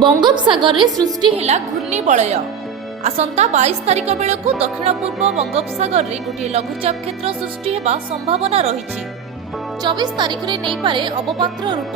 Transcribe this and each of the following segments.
बंगोपसागर रे सृष्टि हेला घूर्णिबलय। आसंता 22 तारिख बेलू दक्षिण पूर्व बंगोपसागर रे गोटे लघुचाप क्षेत्र सृष्टि हेबा संभावना रही। 24 तारिख रे नहीं पारे अवपात्र रूप।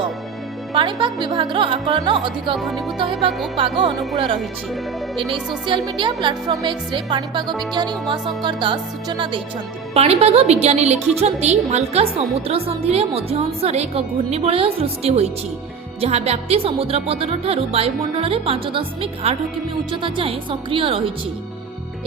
पाणीपाग विभाग आकलन अधिक घनीभूत होगाकू पाग अनुकूल रही। एने social media platform X ray पाणीपाग विज्ञानी उमाशंकर दास सूचना देइछन्ति। पाणीपाग विज्ञानी लिखिछन्ति मालका समुद्र संधि रे मध्य अंश रे एक घूर्णिबलय सृष्टि होईछि, जहाँ व्याप्ति समुद्र पतन ठारू वायुमंडल में 5.8 किमी उच्चता जाए सक्रिय रही।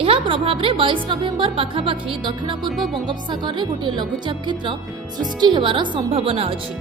यह प्रभाव में 22 नवेम्बर पाखापाखि दक्षिण पूर्व बंगोपसागर में गोटे लघुचाप क्षेत्र सृष्टि होवार संभावना अछि।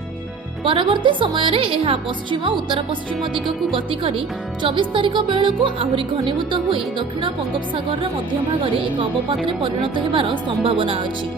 परवर्ती समय रे यह पश्चिम उत्तर पश्चिम दिग को गति करी 24 तारिख बेलू आहरी घनीभूत होई दक्षिण बंगोपसागर मध्य भाग में एक अवपात परिणत होवार संभावना अछि।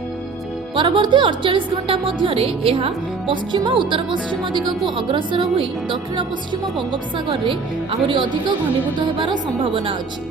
परवर्ती 48 घंटा मध्य यह पश्चिम उत्तर पश्चिम दिग को अग्रसर होई दक्षिण पश्चिम बंगोपसागर में आहरी अधिक घनीभूत होवार संभावना अछि।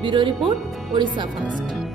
Bureau report, Odisha first.